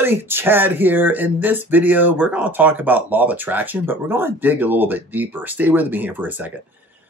everybody, Chad here. In this video, we're going to talk about law of attraction, but we're going to dig a little bit deeper. Stay with me here for a second.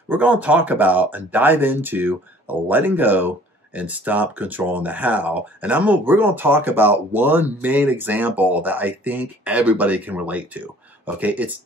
We're going to talk about and dive into letting go and stop controlling the how. And we're going to talk about one main example that I think everybody can relate to. Okay, it's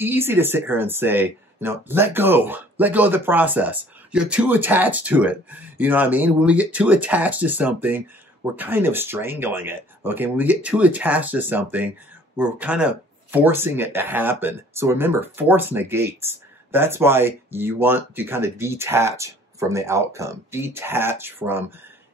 easy to sit here and say, let go of the process. You're too attached to it. You know what I mean? When we get too attached to something, we're kind of strangling it. Okay, when we get too attached to something, we're kind of forcing it to happen. So remember, force negates. That's why you want to kind of detach from the outcome, detach from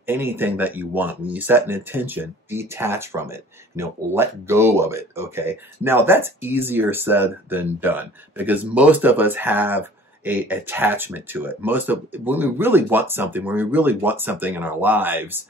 anything that you want. When you set an intention, detach from it. Let go of it. Okay. Now that's easier said than done because most of us have a attachment to it. When we really want something in our lives,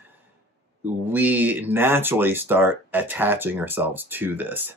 we naturally start attaching ourselves to this,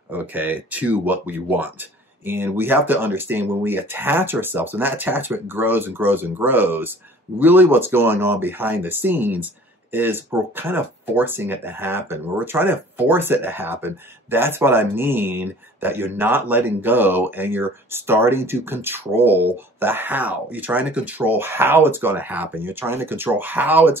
okay, to what we want. And we have to understand when we attach ourselves, and that attachment grows and grows and grows, really what's going on behind the scenes is we're kind of forcing it to happen. When we're trying to force it to happen, that's what I mean, that you're not letting go and you're starting to control the how. You're trying to control how it's going to happen. You're trying to control how it's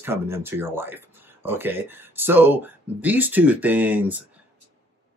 coming into your life. Okay, so these two things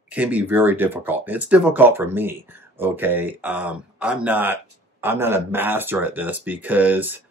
can be very difficult. It's difficult for me. Okay, I'm not a master at this because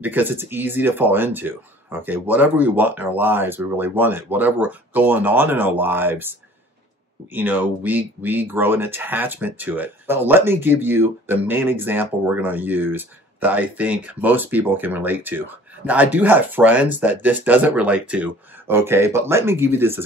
it's easy to fall into. Okay, whatever we want in our lives, we really want it. Whatever going on in our lives, we grow an attachment to it. But let me give you the main example we're going to use that I think most people can relate to. Now, I do have friends that this doesn't relate to, okay? But let me give you this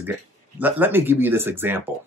example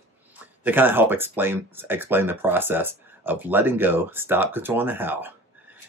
to kind of help explain the process of letting go, stop controlling the how,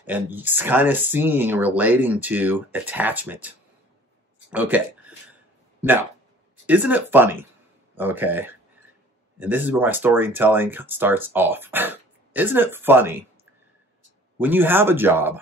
and kind of seeing and relating to attachment. Okay, now, isn't it funny, okay, and this is where my storytelling starts off. Isn't it funny when you have a job,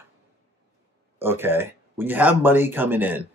okay, when you have money coming in,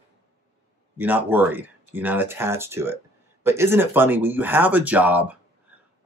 you're not worried, you're not attached to it. But isn't it funny when you have a job,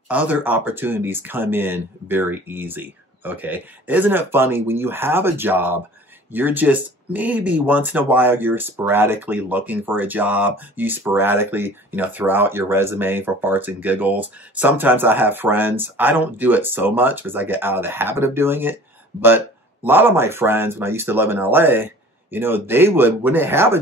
other opportunities come in very easy, okay? Isn't it funny when you have a job, you're just maybe once in a while you're sporadically looking for a job. You sporadically, throw out your resume for farts and giggles. Sometimes I have friends, I don't do it so much because I get out of the habit of doing it. But a lot of my friends, when I used to live in LA, they would, when they have a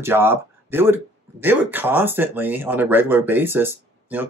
job, they would constantly on a regular basis,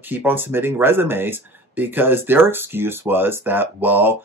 keep on submitting resumes because their excuse was that, well,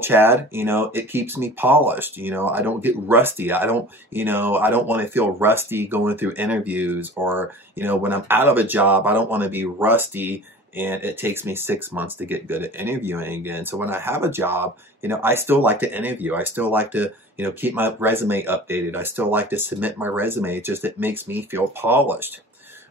Chad, it keeps me polished. I don't get rusty. I don't want to feel rusty going through interviews or, when I'm out of a job, I don't want to be rusty and it takes me 6 months to get good at interviewing again. So when I have a job, I still like to interview. I still like to, keep my resume updated. I still like to submit my resume. It makes me feel polished.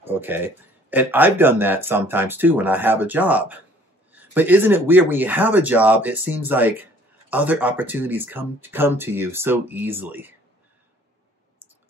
Okay. And I've done that sometimes too when I have a job. But isn't it weird when you have a job, it seems like other opportunities come to you so easily.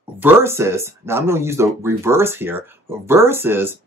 Versus, now I'm going to use the reverse here, versus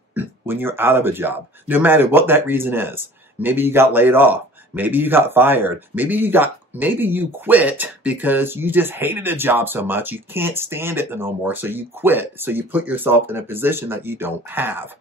when you're out of a job, no matter what that reason is. Maybe you got laid off. Maybe you got fired. Maybe you quit because you just hated a job so much you can't stand it no more, so you quit. So you put yourself in a position that you don't have.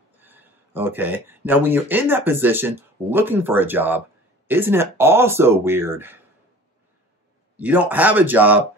Okay, now when you're in that position looking for a job, isn't it also weird? You don't have a job,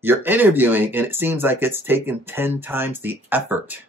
you're interviewing, and it seems like it's taken 10 times the effort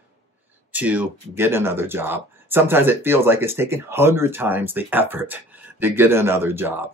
to get another job. Sometimes it feels like it's taken 100 times the effort to get another job.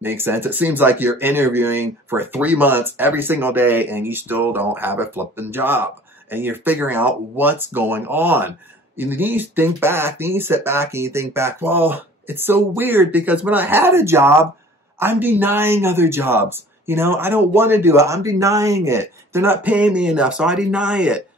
Makes sense? It seems like you're interviewing for 3 months every single day and you still don't have a flipping job. And you're figuring out what's going on. And then you think back, then you sit back and you think back, well, it's so weird because when I had a job, I'm denying other jobs. I don't want to do it. I'm denying it. They're not paying me enough, so I deny it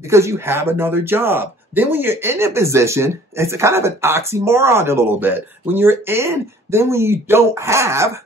because you have another job. Then when you're in a position, it's a kind of an oxymoron a little bit. When you're in, then when you don't have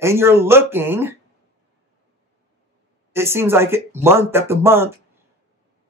and you're looking, it seems like month after month,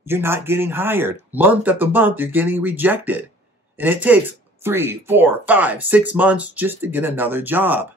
you're not getting hired. Month after month, you're getting rejected. And it takes 3, 4, 5, 6 months just to get another job.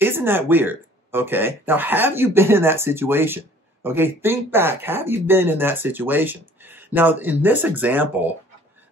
Isn't that weird? Okay. Now, have you been in that situation? Okay. Think back. Have you been in that situation? Now, in this example,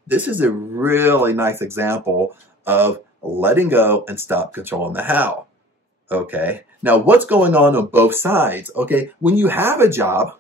this is a really nice example of letting go and stop controlling the how. Okay. Now, what's going on both sides? Okay. When you have a job,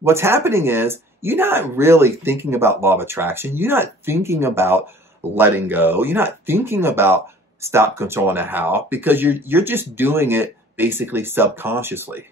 what's happening is you're not really thinking about law of attraction. You're not thinking about letting go. You're not thinking about stop controlling the how, because you're just doing it basically subconsciously.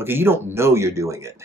Okay, you don't know you're doing it.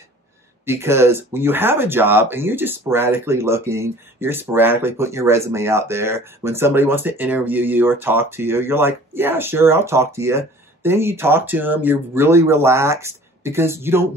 Because when you have a job and you're just sporadically looking, you're sporadically putting your resume out there, when somebody wants to interview you or talk to you, you're like, yeah, sure, I'll talk to you. Then you talk to them, you're really relaxed because you're not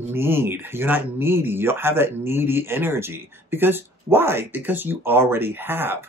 needy. You don't have that needy energy. Because why? Because you already have.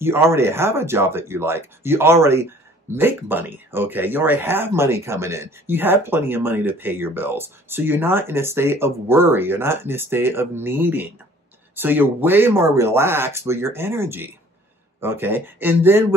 You already have a job that you like. You already make money, okay? You already have money coming in. You have plenty of money to pay your bills. So you're not in a state of worry. You're not in a state of needing. So you're way more relaxed with your energy, okay? And then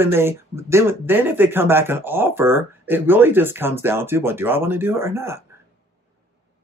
then if they come back and offer, it really just comes down to, well, do I want to do it or not?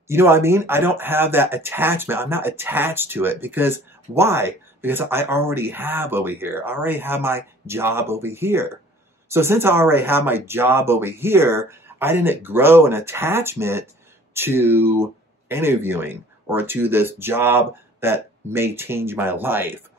You know what I mean? I don't have that attachment. I'm not attached to it because why? Because I already have over here. I already have my job over here. So since I already have my job over here, I didn't grow an attachment to interviewing or to this job that may change my life.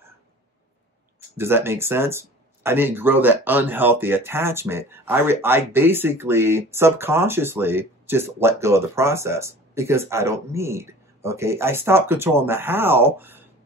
Does that make sense? I didn't grow that unhealthy attachment. I basically subconsciously just let go of the process because I don't need. Okay, I stopped controlling the how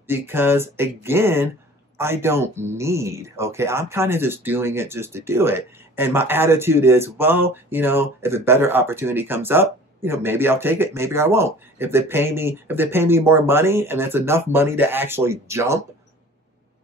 because, again, I don't need, okay? I'm kind of just doing it just to do it. And my attitude is, well, if a better opportunity comes up, maybe I'll take it, maybe I won't. If they pay me more money and it's enough money to actually jump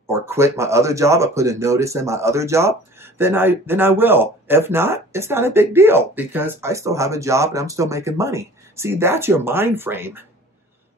or quit my other job or put a notice in my other job, then I will. If not, it's not a big deal because I still have a job and I'm still making money. See, that's your mind frame.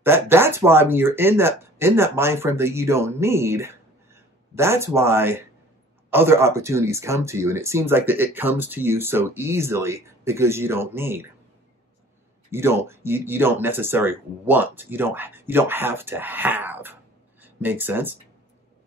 That's why when you're in that mind frame that you don't need, that's why other opportunities come to you. And it seems like that it comes to you so easily because you don't need. You don't necessarily want. You don't have to have. Make sense?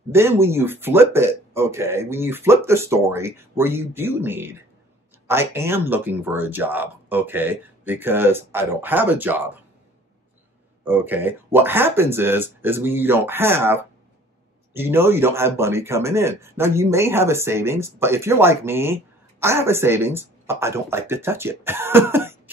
Then when you flip it, okay, when you flip the story where you do need, I am looking for a job, okay, because I don't have a job. Okay, what happens is when you don't have, you don't have money coming in. Now, you may have a savings, but if you're like me, I have a savings, but I don't like to touch it.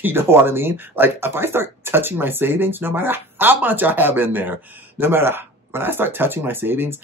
You know what I mean? Like, if I start touching my savings, no matter how much I have in there, no matter when I start touching my savings,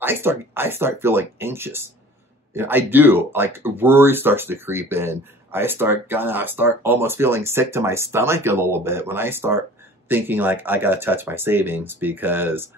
I start feeling anxious. I do. Like, worry starts to creep in. I start almost feeling sick to my stomach a little bit when I start thinking like I gotta touch my savings because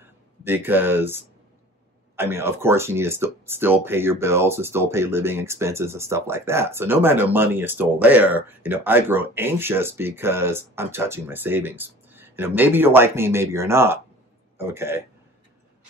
I mean, of course, you need to still pay your bills and still pay living expenses and stuff like that. So no matter money is still there, I grow anxious because I'm touching my savings. Maybe you're like me, maybe you're not. Okay.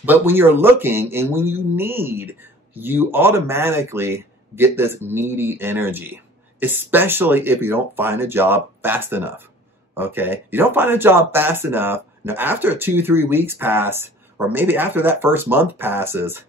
But when you're looking and when you need, you automatically get this needy energy, especially if you don't find a job fast enough. Okay. You don't find a job fast enough. After 2-3 weeks pass, or maybe after that first month passes,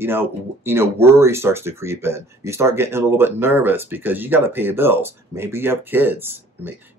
worry starts to creep in. You start getting a little bit nervous because you got to pay bills. Maybe you have kids.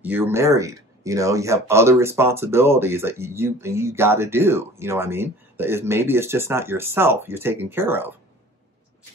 You're married. You have other responsibilities that you got to do. You know what I mean? Maybe it's just not yourself you're taking care of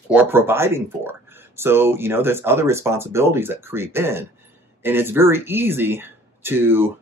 or providing for. So, there's other responsibilities that creep in. And it's very easy to,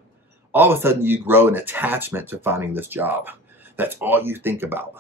all of a sudden, you grow an attachment to finding this job. That's all you think about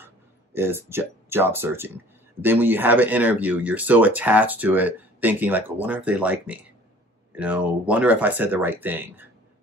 is job searching. Then when you have an interview, you're so attached to it, thinking like, I wonder if they like me. Wonder if I said the right thing.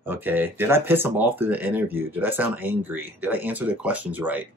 Okay, did I piss them off through the interview? Did I sound angry? Did I answer the questions right?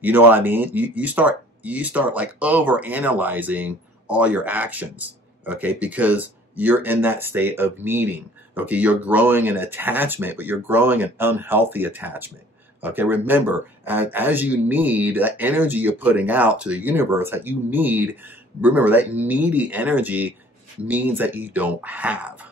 You know what I mean? You start like over analyzing all your actions. Okay, because you're in that state of needing. Okay, you're growing an attachment, but you're growing an unhealthy attachment. Okay, remember, as you need that energy you're putting out to the universe that you need, remember that needy energy means that you don't have.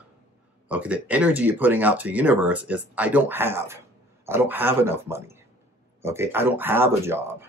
Okay, the energy you're putting out to the universe is, I don't have. I don't have enough money. Okay, I don't have a job.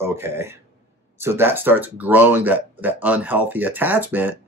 Okay, so that starts growing that unhealthy attachment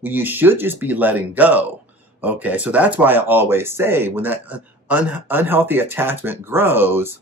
when you should just be letting go. Okay, so that's why I always say when that unhealthy attachment grows,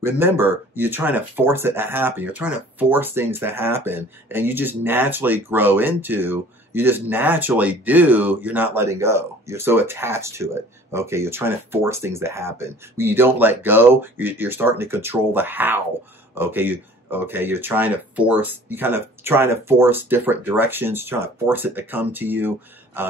remember, you're trying to force it to happen. You're trying to force things to happen, and you just naturally grow into, you just naturally do, you're not letting go. You're so attached to it. Okay, you're trying to force things to happen. When you don't let go, you're starting to control the how. Okay, you're trying to force, you kind of trying to force different directions, trying to force it to come to you.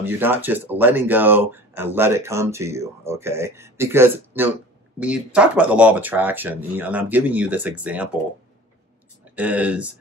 You're not just letting go and let it come to you, okay? Because, when you talk about the law of attraction, and I'm giving you this example, is,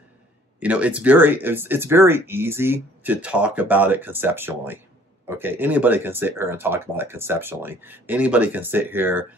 it's very easy to talk about it conceptually, okay? Anybody can sit here and talk about it conceptually. Anybody can sit here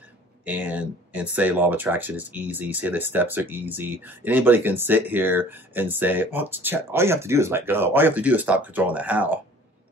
and say law of attraction is easy, say the steps are easy. Anybody can sit here and say, well, Chad, all you have to do is let go. All you have to do is stop controlling the how.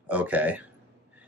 Okay,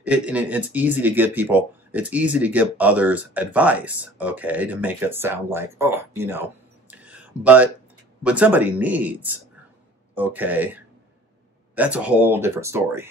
it's easy to give people, it's easy to give others advice, okay, to make it sound like, oh, but when somebody needs, okay, that's a whole different story.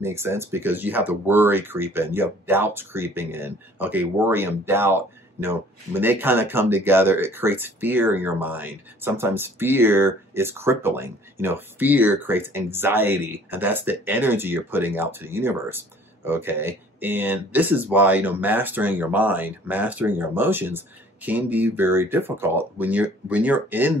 Makes sense? Because you have the worry creep in, you have doubts creeping in, okay, worry and doubt. When they kind of come together, it creates fear in your mind. Sometimes fear is crippling. Fear creates anxiety, and that's the energy you're putting out to the universe. Okay, and this is why mastering your mind, mastering your emotions, can be very difficult when you're in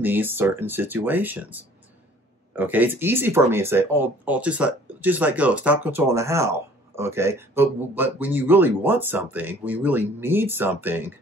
these certain situations. Okay, it's easy for me to say, oh, just let go, stop controlling the how. Okay, but when you really want something, when you really need something,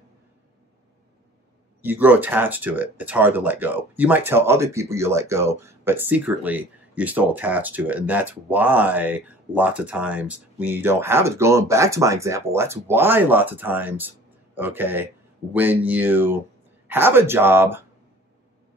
you grow attached to it. It's hard to let go. You might tell other people you let go, but secretly you're still attached to it. And that's why lots of times when you don't have it, going back to my example, that's why lots of times, okay, when you have a job,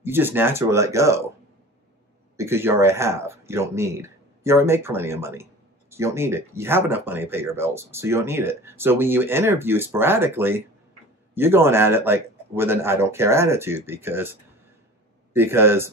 you just naturally let go because you already have. You don't need. You already make plenty of money. You don't need it. You have enough money to pay your bills, so you don't need it. So when you interview sporadically, you're going at it like with an I don't care attitude because,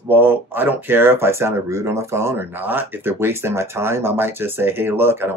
well, I don't care if I sounded rude on the phone or not. If they're wasting my time, I might just say, hey, look, I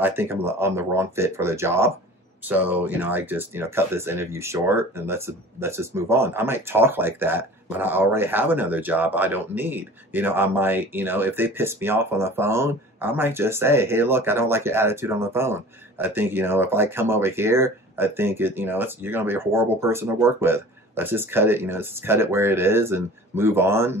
think I'm the wrong fit for the job. So, I just, cut this interview short and let's just move on. I might talk like that when I already have another job I don't need. I might, if they piss me off on the phone, I might just say, hey, look, I don't like your attitude on the phone. I think, if I come over here, I think you're going to be a horrible person to work with. Let's just cut it, let's just cut it where it is and move on.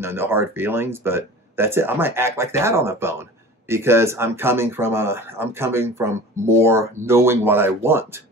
No hard feelings, but that's it. I might act like that on the phone because I'm coming from more knowing what I want.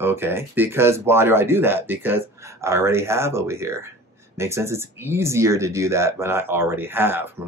Okay, because why do I do that? Because I already have over here. Makes sense? It's easier to do that when I already have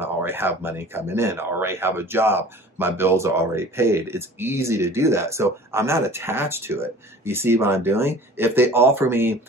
money coming in. I already have a job. My bills are already paid. It's easy to do that. So I'm not attached to it. You see what I'm doing? If they offer me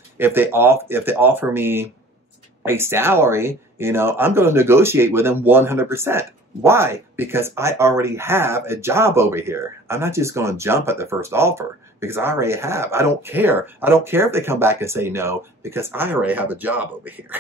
a salary, I'm going to negotiate with them 100%. Why? Because I already have a job over here. I'm not just going to jump at the first offer because I already have. I don't care. I don't care if they come back and say no because I already have a job over here.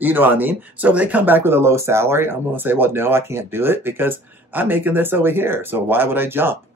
You know what I mean? So if they come back with a low salary, I'm going to say, well, no, I can't do it because I'm making this over here. So why would I jump?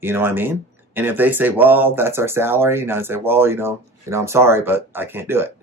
You know what I mean? And if they say, well, that's our salary, I say, well, I'm sorry, but I can't do it.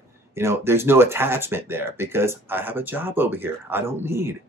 There's no attachment there because I have a job over here. I don't need.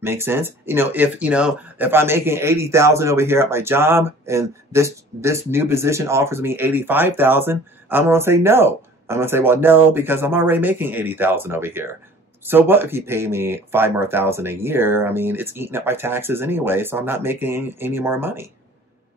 Make sense? If I'm making 80,000 over here at my job and this new position offers me 85,000, I'm going to say no. I'm going to say, well, no, because I'm already making 80,000 over here. So what if you pay me $5,000 more a year? I mean, it's eating up my taxes anyway, so I'm not making any more money.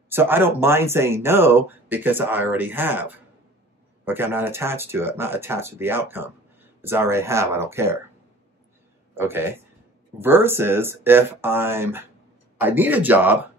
So I don't mind saying no because I already have. Okay, I'm not attached to it. I'm not attached to the outcome. Because I already have, I don't care. Okay. Versus if I need a job,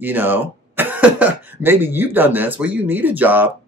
maybe you've done this where you need a job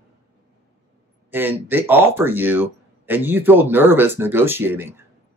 and they offer you, and you feel nervous negotiating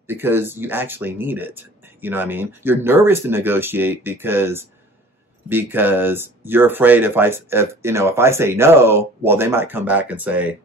because you actually need it. You know what I mean? You're nervous to negotiate because you're afraid if I say no, well, they might come back and say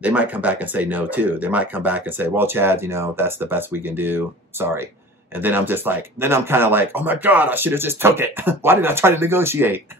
no too. They might come back and say, well, Chad, that's the best we can do. Sorry. And then I'm kind of like, oh my God, I should have just took it. Why did I try to negotiate?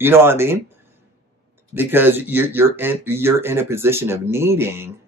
You know what I mean? Because you're in a position of needing,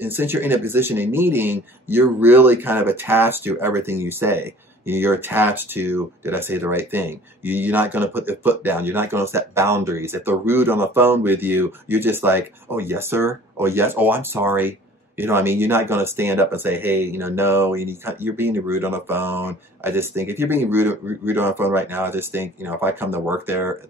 and since you're in a position of needing, you're really kind of attached to everything you say. You're attached to, did I say the right thing? You're not going to put the foot down. You're not going to set boundaries. If they're rude on the phone with you, you're just like, oh, yes, sir. Oh, yes. Oh, I'm sorry. You know what I mean? You're not going to stand up and say, hey, no, you're being rude on the phone. I just think if you're being rude on the phone right now, I just think, if I come to work there,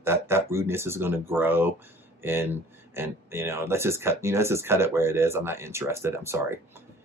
that rudeness is going to grow. And let's just cut it where it is. I'm not interested. I'm sorry.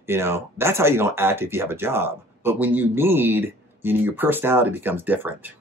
That's how you're going to act if you have a job. But when you need, your personality becomes different.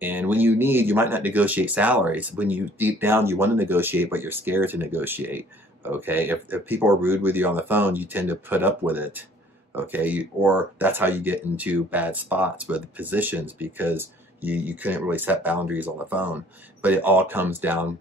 And when you need, you might not negotiate salaries. When you deep down, you want to negotiate, but you're scared to negotiate. Okay. If people are rude with you on the phone, you tend to put up with it. Okay. Or that's how you get into bad spots with positions because you couldn't really set boundaries on the phone. But it all comes down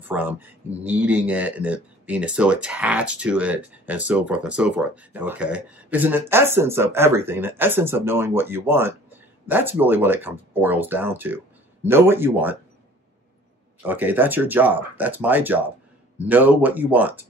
from needing it and it being so attached to it and so forth and so forth. Okay. Because in the essence of everything, the essence of knowing what you want, that's really what it boils down to. Know what you want. Okay. That's your job. That's my job. Know what you want.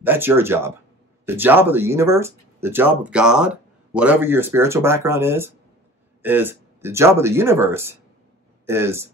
That's your job. The job of the universe, the job of God, whatever your spiritual background is the job of the universe is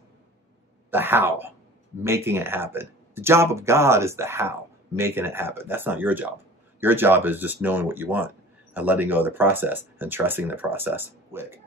the how, making it happen. The job of God is the how, making it happen. That's not your job. Your job is just knowing what you want and letting go of the process and trusting the process. Wick.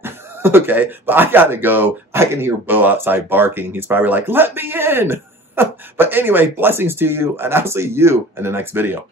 Okay, but I gotta go. I can hear Bo outside barking. He's probably like, let me in. But anyway, blessings to you, and I'll see you in the next video.